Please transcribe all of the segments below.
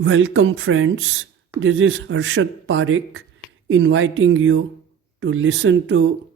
Welcome, friends. This is Harshad Parekh inviting you to listen to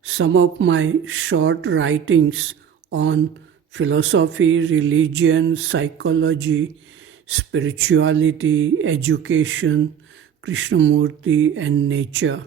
some of my short writings on philosophy, religion, psychology, spirituality, education, Krishnamurti, and nature.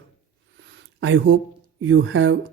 I hope you have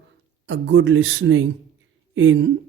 a good listening in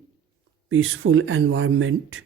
peaceful environment.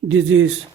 This is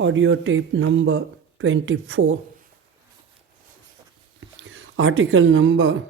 audio tape number 24. Article number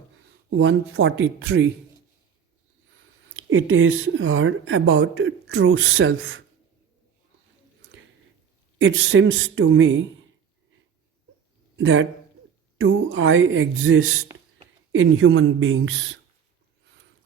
143. It is about true self. It seems to me that two I exist in human beings.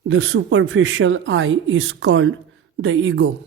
The superficial I is called the ego.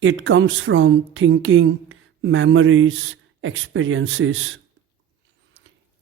It comes from thinking, memories, experiences.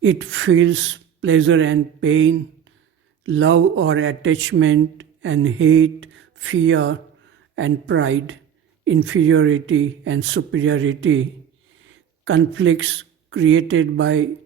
It feels pleasure and pain, love or attachment and hate, fear and pride, inferiority and superiority, conflicts created by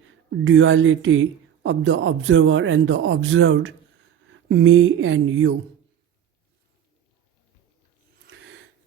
duality of the observer and the observed, me and you.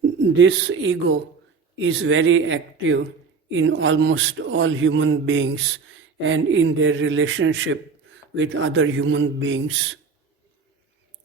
This ego is very active in almost all human beings and in their relationship with other human beings.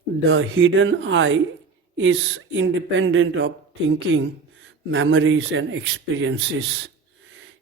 The hidden I is independent of thinking, memories, and experiences.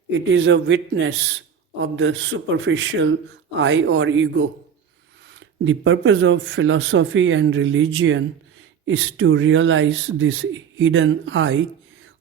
It is a witness of the superficial I or ego. The purpose of philosophy and religion is to realize this hidden I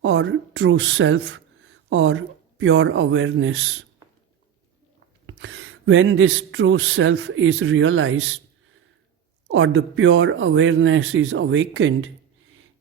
or true self or pure awareness. When this true self is realized or the pure awareness is awakened,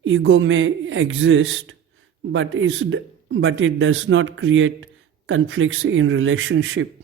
ego may exist, but it does not create conflicts in relationship.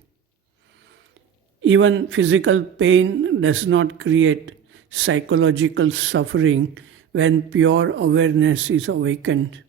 Even physical pain does not create psychological suffering when pure awareness is awakened.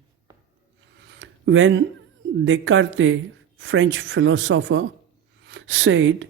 When Descartes, French philosopher, said,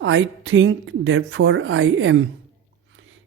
"I think, therefore I am,"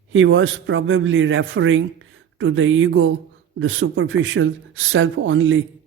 he was probably referring to the ego, the superficial self only.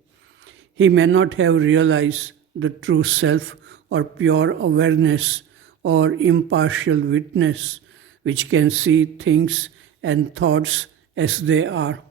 He may not have realized the true self or pure awareness or impartial witness which can see things and thoughts as they are.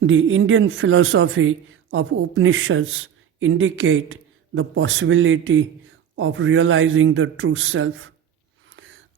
The Indian philosophy of Upanishads indicate the possibility of realizing the true self.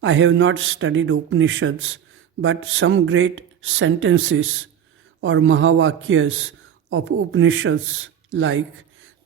I have not studied Upanishads, but some great sentences or Mahavakyas of Upanishads like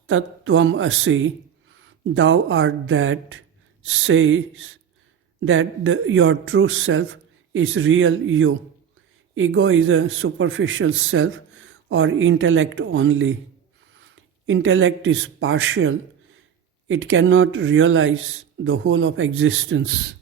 Tat Tvam Asi, thou art that, says that your true self is real you. Ego is a superficial self or intellect only. Intellect is partial. It cannot realize the whole of existence.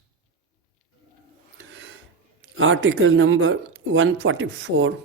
Article number 144.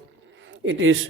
It is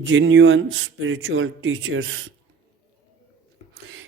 genuine spiritual teachers.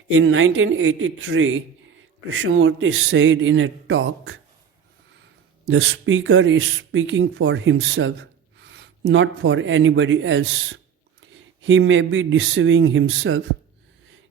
In 1983, Krishnamurti said in a talk, "The speaker is speaking for himself, not for anybody else. He may be deceiving himself.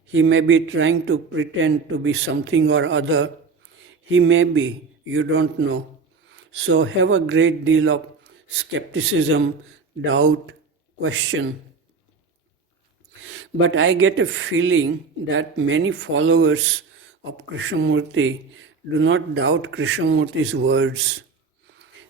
He may be trying to pretend to be something or other. He may be, you don't know. So have a great deal of skepticism, doubt, question." But I get a feeling that many followers of Krishnamurti do not doubt Krishnamurti's words.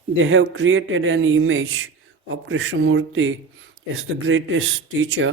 They have created an image of Krishnamurti as the greatest teacher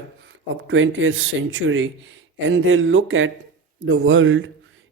of 20th century, and they look at the world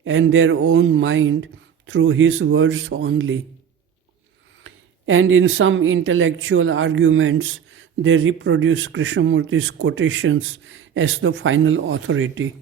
and their own mind through his words only. And in some intellectual arguments, they reproduce Krishnamurti's quotations as the final authority.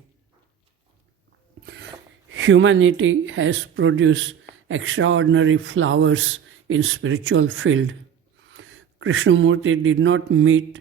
Humanity has produced extraordinary flowers in spiritual field. Krishnamurti did not meet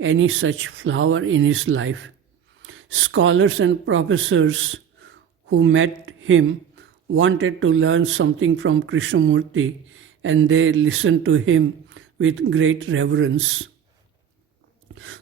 any such flower in his life. Scholars and professors who met him wanted to learn something from Krishnamurti, and they listened to him with great reverence.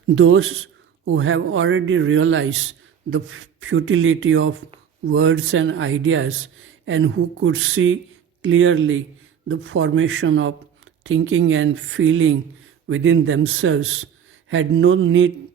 Those who have already realized the futility of words and ideas and who could see clearly the formation of thinking and feeling within themselves had no need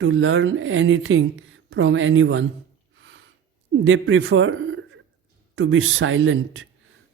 to learn anything from anyone. They prefer to be silent.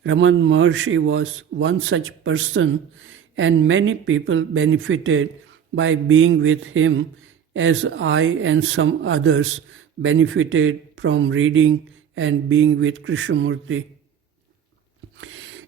Raman Maharshi was one such person, and many people benefited by being with him, as I and some others benefited from reading and being with Krishnamurti.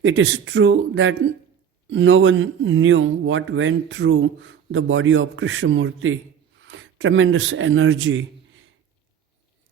It is true that no one knew what went through the body of Krishnamurti. Tremendous energy.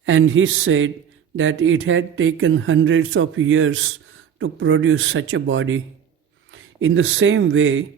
And he said that it had taken hundreds of years to produce such a body. In the same way,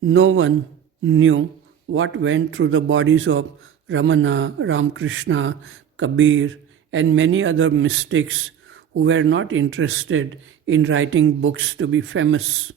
no one knew what went through the bodies of Ramana, Ramkrishna, Kabir, and many other mystics who were not interested in writing books to be famous.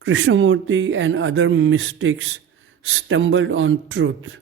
Krishnamurti and other mystics stumbled on truth,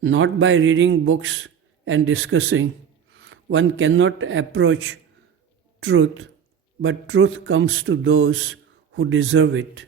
not by reading books and discussing. One cannot approach truth, but truth comes to those who deserve it.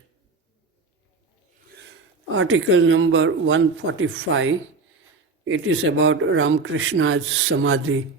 Article number 145, it is about Ramkrishna's Samadhi.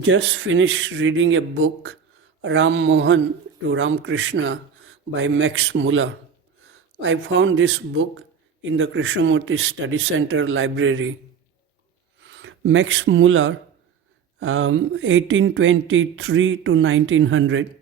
Just finished reading a book, Ram Mohan to Ramkrishna by Max Muller. I found this book in the Krishnamurti Study Center library. Max Muller, 1823 to 1900,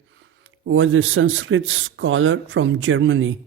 was a Sanskrit scholar from Germany.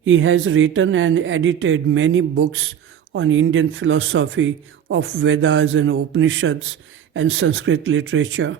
He has written and edited many books on Indian philosophy of Vedas and Upanishads and Sanskrit literature.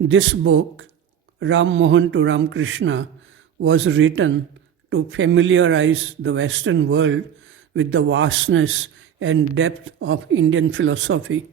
This book, Ram Mohan to Ramkrishna, was written to familiarize the Western world with the vastness and depth of Indian philosophy.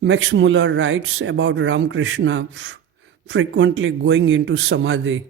Max Muller writes about Ramkrishna frequently going into Samadhi,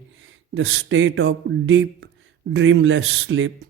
the state of deep, dreamless sleep,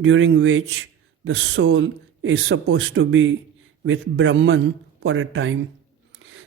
during which the soul is supposed to be with Brahman for a time.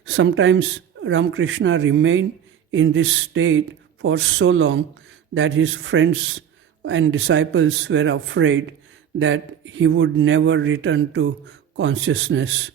Sometimes Ramkrishna remained in this state for so long that his friends and disciples were afraid that he would never return to consciousness.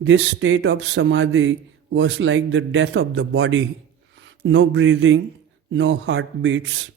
This state of Samadhi was like the death of the body, no breathing, no heartbeats.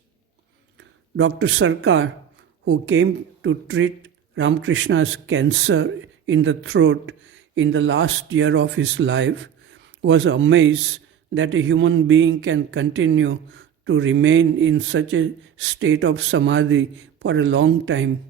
Dr. Sarkar, who came to treat Ramkrishna's cancer in the throat in the last year of his life, was amazed that a human being can continue to remain in such a state of Samadhi for a long time.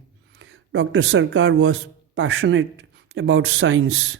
Dr. Sarkar was passionate about science.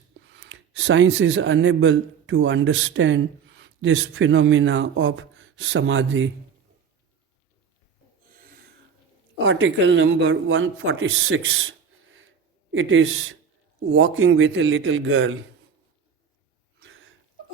Science is unable to understand this phenomena of Samadhi. Article number 146. It is walking with a little girl.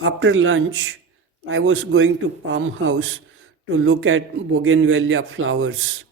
After lunch, I was going to Palm House to look at bougainvillea flowers.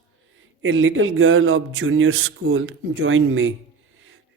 A little girl of junior school joined me.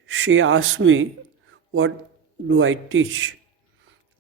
She asked me, "What do I teach?"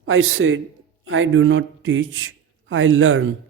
I said, "I do not teach, I learn."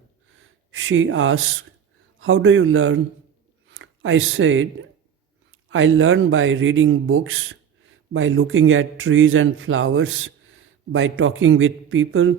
She asked, "How do you learn?" I said, "I learn by reading books, by looking at trees and flowers, by talking with people,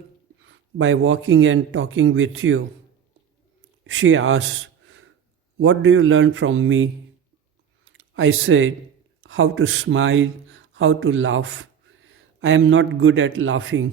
by walking and talking with you." She asked, "What do you learn from me?" I said, "How to smile, how to laugh. I am not good at laughing."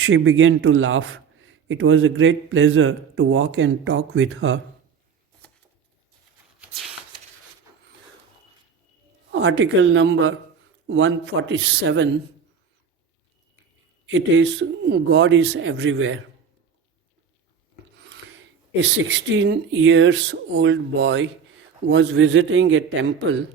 She began to laugh. It was a great pleasure to walk and talk with her. Article number 147. It is God is everywhere. A 16 years old boy was visiting a temple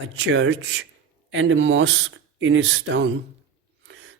a church, and a mosque in his town.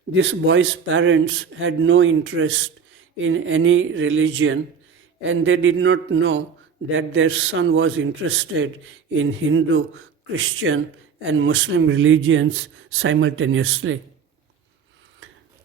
This boy's parents had no interest in any religion, and they did not know that their son was interested in Hindu, Christian, and Muslim religions simultaneously.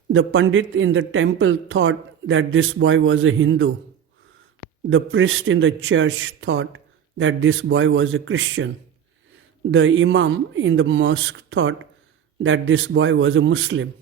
The Pandit in the temple thought that this boy was a Hindu. The priest in the church thought that this boy was a Christian. The Imam in the mosque thought that this boy was a Muslim.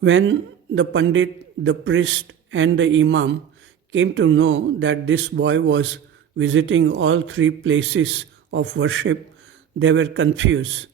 When the Pandit, the priest, and the Imam came to know that this boy was visiting all three places of worship, they were confused.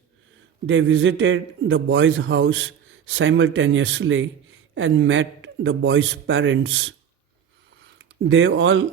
They visited the boy's house simultaneously and met the boy's parents. They all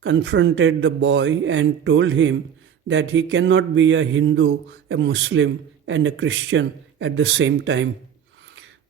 confronted the boy and told him that he cannot be a Hindu, a Muslim, and a Christian at the same time.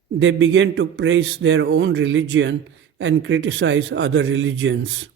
They began to praise their own religion and criticize other religions.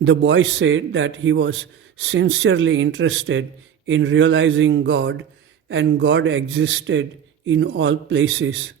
The boy said that he was sincerely interested in realizing God, and God existed in all places.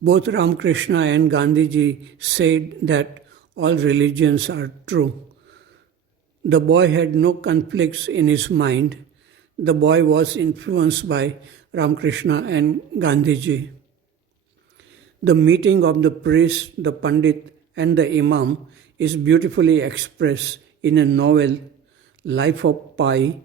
Both Ramkrishna and Gandhiji said that all religions are true. The boy had no conflicts in his mind. The boy was influenced by Ramkrishna and Gandhiji. The meeting of the priest, the Pandit, and the Imam is beautifully expressed in a novel, Life of Pi,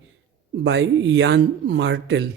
by Jan Martel,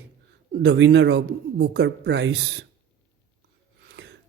the winner of Booker Prize.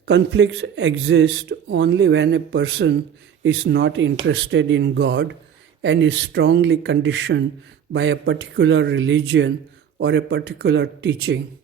Conflicts exist only when a person is not interested in God and is strongly conditioned by a particular religion or a particular teaching.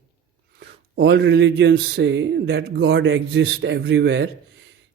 All religions say that God exists everywhere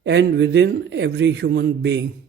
and within every human being.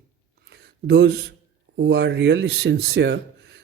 Those who are really sincere,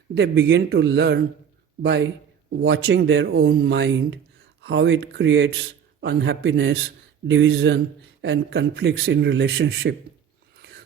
they begin to learn by watching their own mind, how it creates unhappiness, division, and conflicts in relationship.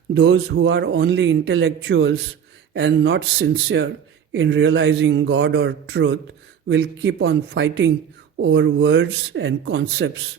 Those who are only intellectuals and not sincere in realizing God or truth will keep on fighting over words and concepts.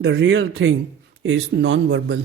The real thing is non-verbal.